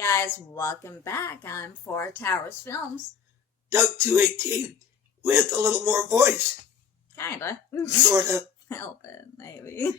guys, welcome back. I'm for Towers Films. Doug 218 with a little more voice. Kinda. Sorta. Help it, maybe.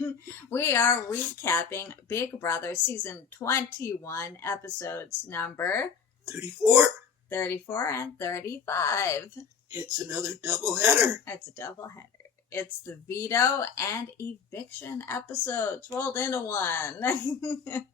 We are recapping Big Brother Season 21, episodes number 34 and 35. It's another double header. It's a double header. It's the veto and eviction episodes rolled into one.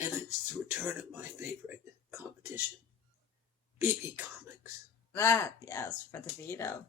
And it's the return of my favorite competition, BB Comics. Yes, for the veto.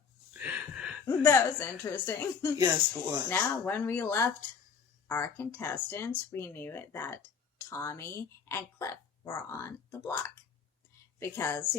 That was interesting. Yes, it was. Now, when we left our contestants, we knew that Tommy and Cliff were on the block. Because,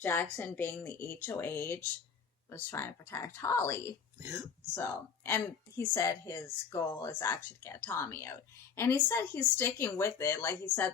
Jackson being the HOH was trying to protect Holly. Yeah. So, and he said his goal is actually to get Tommy out. And he said he's sticking with it. Like he said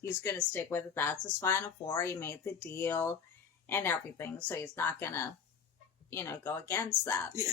he's going to stick with it. That's his final four. He made the deal and everything. So he's not going to, go against that. Yeah.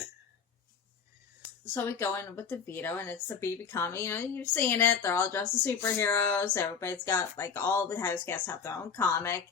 So we go in with the veto, and it's the BB comic. You've seen it. They're all dressed as superheroes. Everybody's got, all the house guests have their own comic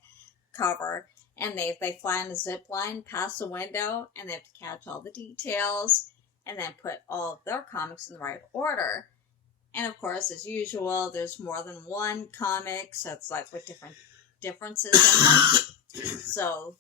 cover. And they fly on a zip line past the window, and they have to catch all the details, and then put all of their comics in the right order. And of course, as usual, there's more than one comic, so it's with different differences in them. So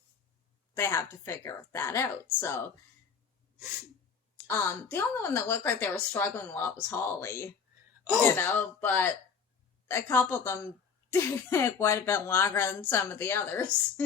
they have to figure that out. So the only one that looked like they were struggling a lot was Holly. Oh. But a couple of them did quite a bit longer than some of the others.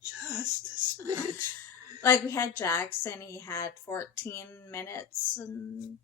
Just a smidge. We had Jackson, he had 14 minutes and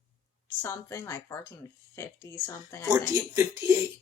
something, 14:50 something, 14:58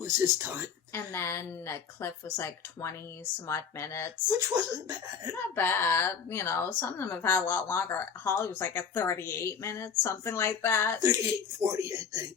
was his time. And then Cliff was 20 some odd minutes. Which wasn't bad. Not bad, some of them have had a lot longer. Holly was at 38 minutes, something like that. 38:40, I think.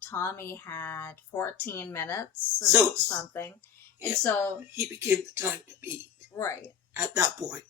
Tommy had 14 minutes and So, something. Yeah, and so he became the time to beat. Right. At that point.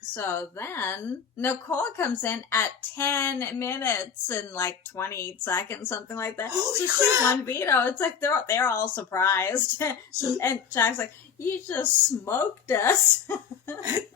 So then Nicole comes in at 10 minutes and 28 seconds, something like that. Holy so crap. She won veto. It's they're all surprised. So, and Jack's you just smoked us. And,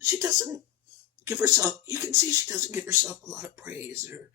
she doesn't give herself, you can see she doesn't give herself a lot of praise or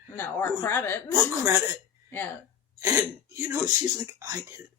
credit. Or credit. Yeah. And, she's like, I did it.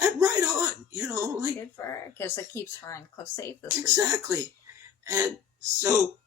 And right on, Good for her, because it keeps her and Cliff safe this week. Exactly. And so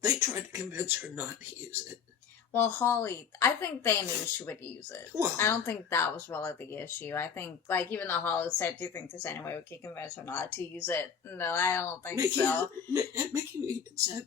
they tried to convince her not to use it. Well, Holly, I think they knew she would use it. Well, I don't think that was really the issue. I think, even though Holly said, do you think there's any way we can convince her not to use it? No, I don't think so. Mickey even said,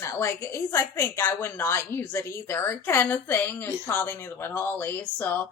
No, he's think I would not use it either, kind of thing. Yeah. Probably neither would Holly. So,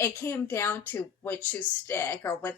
it came down to would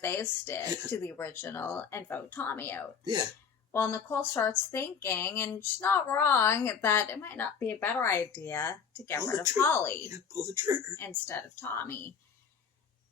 they stick to the original and vote Tommy out. Yeah. Well, Nicole starts thinking, and she's not wrong, that it might not be a better idea to get rid of Holly. Yeah, pull the trigger. Instead of Tommy.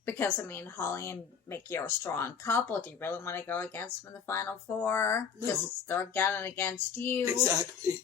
Because, Holly and Mickey are a strong couple. Do you really want to go against them in the final four? Because they're getting against you. Exactly.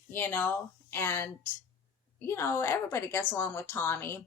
And, everybody gets along with Tommy.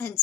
And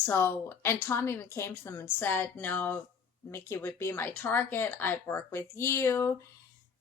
Tommy even came to them and said, no, Mickey would be my target. I'd work with you.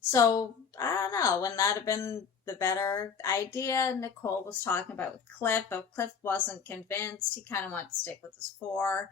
So, I don't know, wouldn't that have been the better idea? Nicole was talking about with Cliff, but Cliff wasn't convinced. He kind of wanted to stick with his four.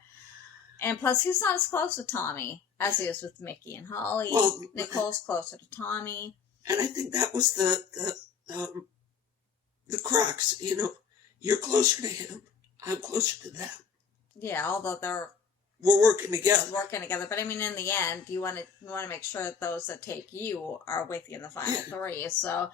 And plus, he's not as close with Tommy as he is with Mickey and Holly. Well, Nicole's closer to Tommy. And I think that was the crux, You're closer to him. I'm closer to them. Yeah, although we're working together. But in the end, you want to make sure that those that take you are with you in the final three. So,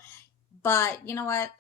but you know what?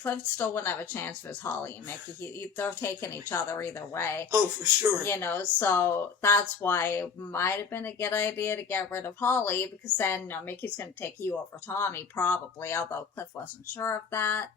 Cliff still wouldn't have a chance with Holly and Mickey. They're taking each other either way. Oh, for sure. So that's why it might have been a good idea to get rid of Holly, because then Mickey's going to take you over Tommy probably. Although Cliff wasn't sure of that.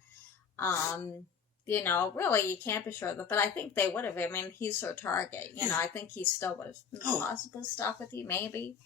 Really, you can't be sure of that, but I think they would have. He's her target. I think he still would have possibly stuck with you, maybe.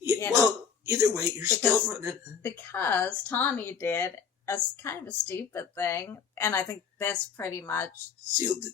Yeah, well, either way, you're still running. Because Tommy did as kind of a stupid thing, and I think this pretty much Sealed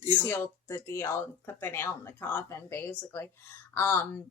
the deal and put the nail in the coffin, basically.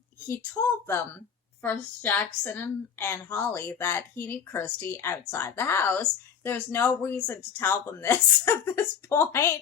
He told them, first Jackson and Holly, that he knew Christy outside the house. There's no reason to tell them this at this point.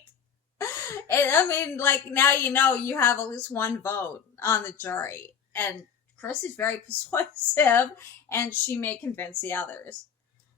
I mean, like, now you know you have at least one vote on the jury, and Christy's very persuasive, and she may convince the others.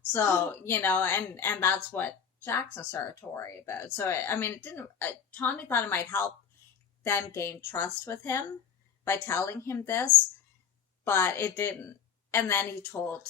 So, you know, and that's what Jackson started to worry about. So, I mean, it didn't, Tommy thought it might help them gain trust with him by telling him this, but it didn't. And then he told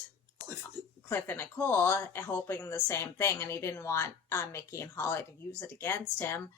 Cliff and Nicole, hoping the same thing, and he didn't want Mickey and Holly to use it against him.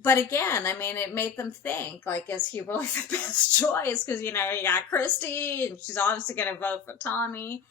But again, I mean, it made them think, like, is he really the best choice? Because, you know, you got Christy, and she's obviously going to vote for Tommy,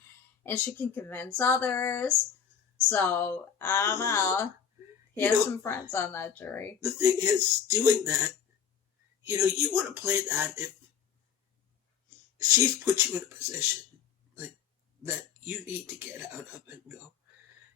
and she can convince others. So, I don't know. He has some friends on that jury. The thing is, doing that, you know, you want to play that if she's put you in a position like that you need to get out of and go.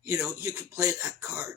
You know, you can play that card.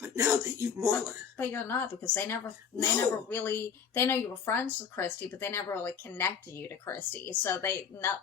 But now that you've more or less... But you're not, because they never really... They know you were friends with Christy, but they never really connected you to Christy. So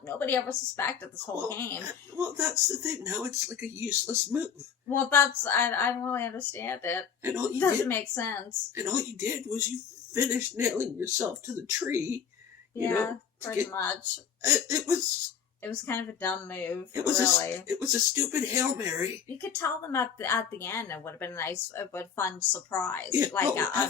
nobody ever suspected this whole game. Well, that's the thing. Now it's like a useless move. Well, I don't really understand it. And all you doesn't make sense. And all you did was you finished nailing yourself to the tree. Yeah, you know, pretty much. It was kind of a dumb move. It was a stupid Hail Mary. You could tell them at the end. It would have been a fun surprise, yeah, like on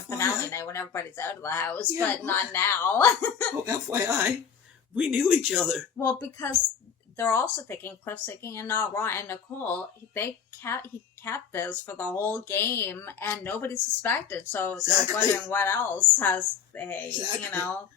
finale night when everybody's out of the house, but not now. Oh, FYI, we knew each other. Well, because they're also thinking, Cliff's thinking, and not Ron and Nicole. He kept this for the whole game, and nobody suspected. So they're wondering what else has they, you know.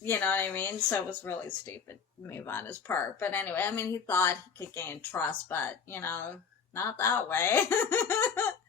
You know what I mean? So it was really stupid move on his part. But anyway, I mean, he thought he could gain trust, but, you know, not that way.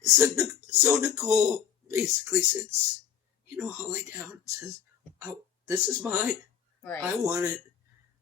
So Nicole basically sits, you know, Holly down and says, oh, this is mine. Right. I want it.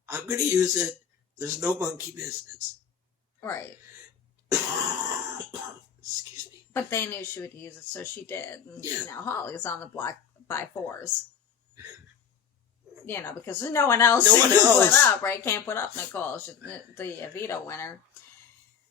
I'm going to use it. There's no monkey business. Right. Excuse me. But they knew she would use it, so she did. And now Holly's on the block by force. You know, because there's no one else can put up, right? Can't put up Nicole. She's the veto winner.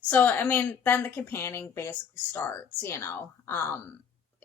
So, I mean, then the campaigning basically starts, you know.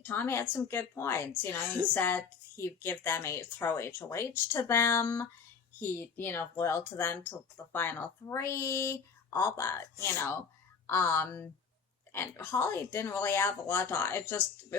Tommy had some good points. You know, he said he'd give them throw HOH to them. He, you know, loyal to them till the final 3. All that, you know. And Holly didn't really have a lot to... It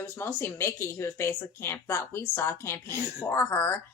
was mostly Mickey who was basically campaigning for her.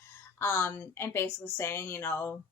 And basically saying, you know,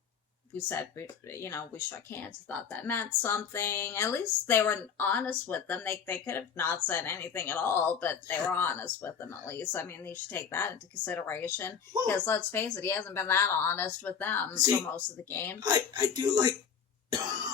we shook hands, thought that meant something. At least they were honest with them. They could have not said anything at all, but they were honest with them at least. I mean, they should take that into consideration. Because let's face it, he hasn't been that honest with them for most of the game. I do like...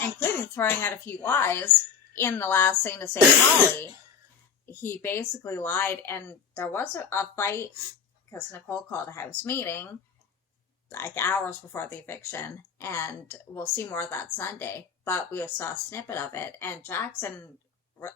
Including throwing out a few lies in the last scene to save Holly. He basically lied, and there was a fight, because Nicole called a house meeting like hours before the eviction, and we'll see more of that Sunday, but we saw a snippet of it, and Jackson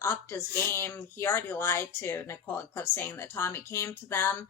upped his game. He already lied to Nicole and Cliff, saying that Tommy came to them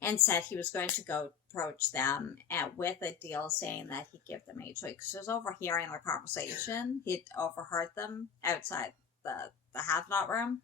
and said he was going to go approach them with a deal, saying that he'd give them HOH, because he was overhearing their conversation. He'd overheard them outside the have-not room.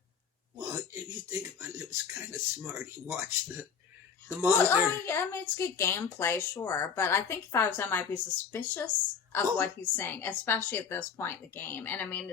Well, if you think about it, it was kind of smart. He watched the monitor. Well, I mean, it's good gameplay, sure, but I think if I was him, I'd be suspicious of what he's saying, especially at this point in the game. And I mean,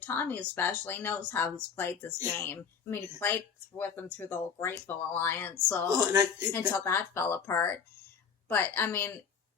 Tommy especially knows how he's played this game. I mean, he played with him through the whole Grateful Alliance, so until that fell apart. But I mean,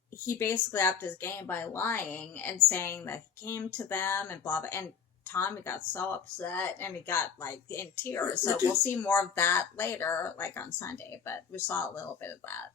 he basically upped his game by lying and saying that he came to them and blah blah. And Tommy got so upset and he got like in tears. So we'll see more of that later, like on Sunday. But we saw a little bit of that.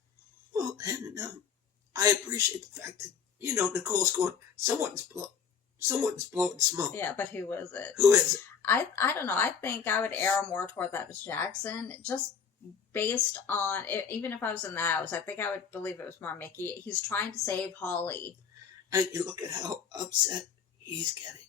Well, and I appreciate the fact that, you know, Nicole's going, someone's blowing smoke. Yeah, but who was it? Who is it? I don't know. I think I would err more toward that was Jackson, just based on even if I was in the house, I think I would believe it was more Mickey. He's trying to save Holly. And you look at how upset he's getting.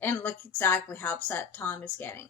And look exactly how upset Tom is getting.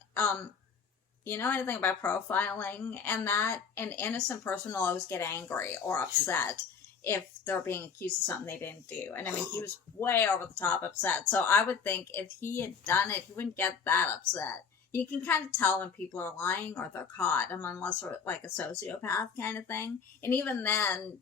You know anything about profiling and that? An innocent person will always get angry or upset if they're being accused of something they didn't do. And I mean, he was way over the top upset. So I would think if he had done it, he wouldn't get that upset. You can kind of tell when people are lying or they're caught, unless they're like a sociopath kind of thing. And even then,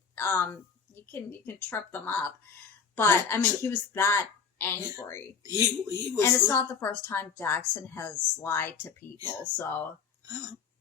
you can trip them up. But I mean, he was that angry. He was, and it's not the first time Jackson has lied to people. So,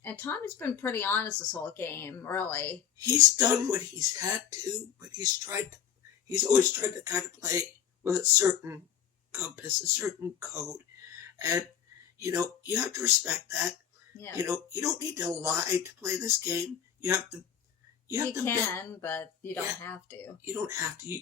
and Tommy's been pretty honest this whole game, really. He's done what he's had to, but he's always tried to kind of play with a certain compass, a certain code, and you know, you have to respect that. Yeah. You know, you don't need to lie to play this game. You have to. You can, but you don't have to. You don't have to.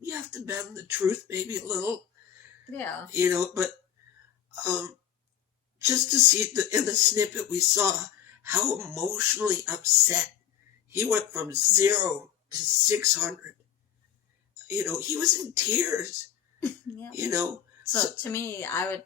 You have to bend the truth maybe a little. Yeah. You know, but just to see in the snippet we saw how emotionally upset he went from 0 to 600. You know, he was in tears. Yeah. You know. So to me, I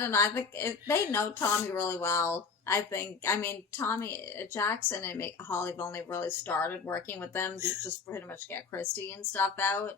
don't know. I think they know Tommy really well. I mean, Tommy Jackson and Holly have only really started working with them to just pretty much get Christy and stuff out.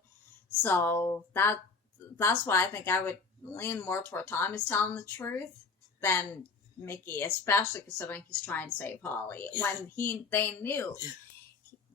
So that's why I think I would lean more toward Tommy's telling the truth than Mickey, especially considering he's trying to save Holly. Yeah. When they knew,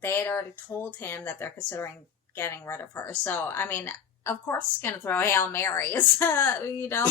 they had already told him that they're considering getting rid of her. So, I mean, of course he's going to throw Hail Marys, you know,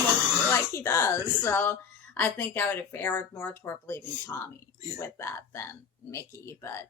like he does. So I think I would have erred more toward believing Tommy with that than Mickey. But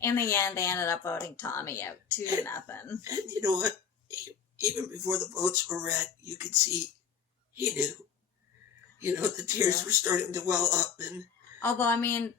in the end, they ended up voting Tommy out 2-0. And you know what? Even before the votes were read, you could see he knew. You know, the tears were starting to well up. And although, I mean,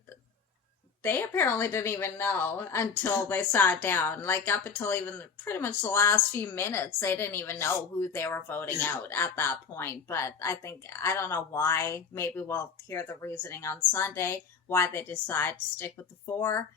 they apparently didn't even know until they sat down. Like, up until even pretty much the last few minutes, they didn't even know who they were voting out at that point. But I don't know why. Maybe we'll hear the reasoning on Sunday, why they decide to stick with the 4.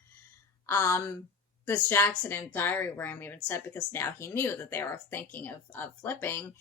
This Jackson in Diary Room even said because now he knew that they were thinking of flipping.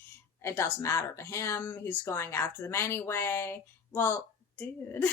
It doesn't matter to him. He's going after them anyway. Well, dude,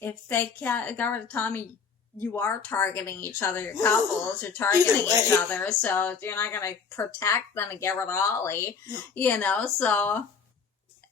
if they got rid of Tommy, you are targeting each other. Your couples, you're targeting each other. So you're not going to protect them and get rid of Holly, you know. So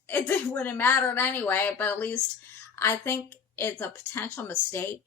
it wouldn't matter anyway. But at least I think it's a potential mistake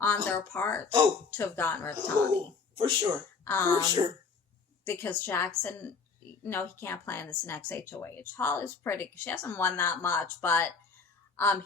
on their part to have gotten rid of Tommy. For sure. For sure. Because Jackson, no, he can't play in this next HOH. Holly's pretty, she hasn't won that much, but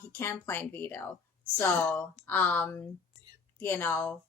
he can play in veto. So, you know,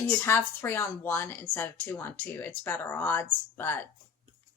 you'd have 3-on-1 instead of 2-on-2. It's better odds, but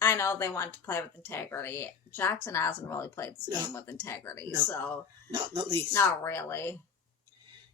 I know they want to play with integrity. Jackson hasn't really played this game with integrity, so not in the least. Not really.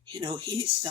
You know, he's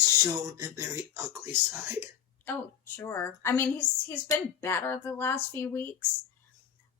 shown a very ugly side. Oh, sure. I mean, he's been better the last few weeks,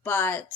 but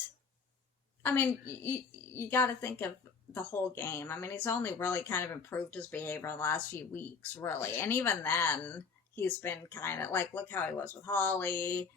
I mean, you got to think of the whole game. I mean, he's only really kind of improved his behavior in the last few weeks, really, and even then, he's been kind of like, look how he was with Holly.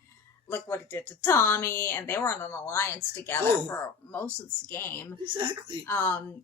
Look what he did to Tommy, and they were on an alliance together for most of this game. Exactly.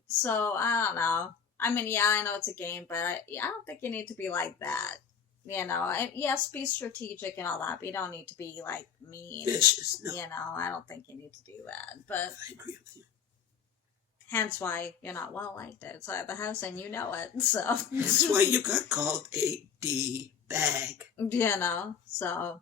So I don't know. I mean, yeah, I know it's a game, but I don't think you need to be like that. You know, and yes, be strategic and all that, but you don't need to be like mean. Vicious, no. You know, I don't think you need to do that. But I agree with you. Hence why you're not well liked outside the house, and you know it. So that's why you got called a D-bag. You know, so.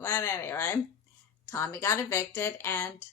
But anyway, Tommy got evicted, and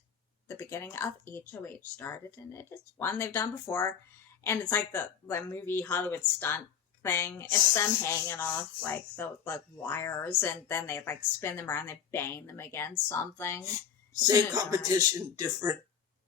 the beginning of HOH started, and it is one they've done before, and it's like the movie Hollywood stunt thing. It's them hanging off like the wires, and then they like spin them around, they bang them against something. Same competition, different.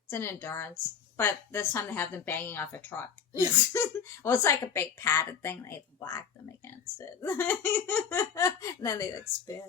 It's an endurance. But this time they have them banging off a truck. Yeah. Well, it's like a big padded thing. They whack them against it. And then they like spin.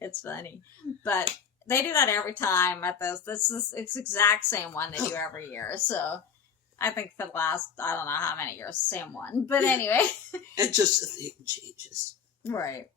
It's funny. But they do that every time at those. It's the exact same one they do every year. So, I think for the last, I don't know how many years, Sam won. But anyway. And just the thing changes. Right.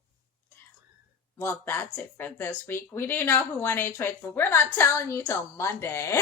Well, that's it for this week. We do know who won HOH, but we're not telling you till Monday.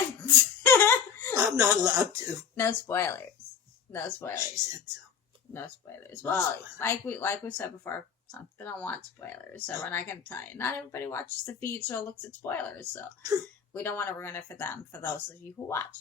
I'm not allowed to. No spoilers. No spoilers. She said so. No spoilers. No Well, spoilers. like we said before, some people don't want spoilers, so we're not going to tell you. Not everybody watches the feeds or looks at spoilers, so True. we don't want to ruin it for them, for those of you who watch.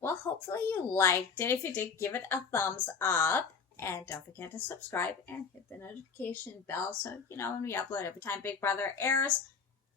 Well, hopefully you liked it. If you did, give it a thumbs up. And don't forget to subscribe and hit the notification bell so you know when we upload every time Big Brother airs,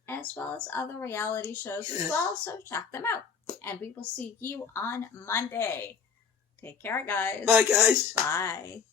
as well as other reality shows as well. So check them out. And we will see you on Monday. Take care, guys. Bye, guys. Bye.